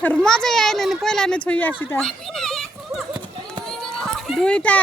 मजै आएन नि पहिला नै छोइयासी त दुईटा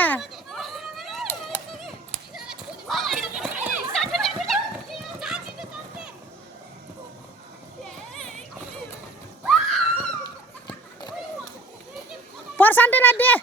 पर्सेन्टेजलाई दे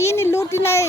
यिनी लुटीलाई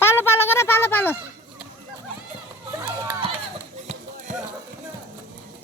पालो पालो गर पालो पालो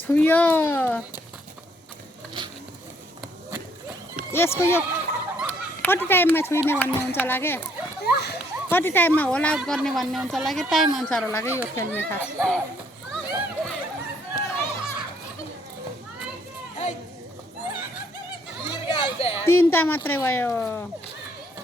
छुयो यसको यो कति टाइममा छुइने भन्ने हुन्छ होला के कति टाइममा होला गर्ने भन्ने हुन्छ होला कि टाइम अनुसार होला कि यो खेल्ने खास तीनटा मात्रै भयो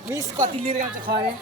मिस कति लिएर आउँछ खरे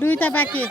दुईटा बाँकी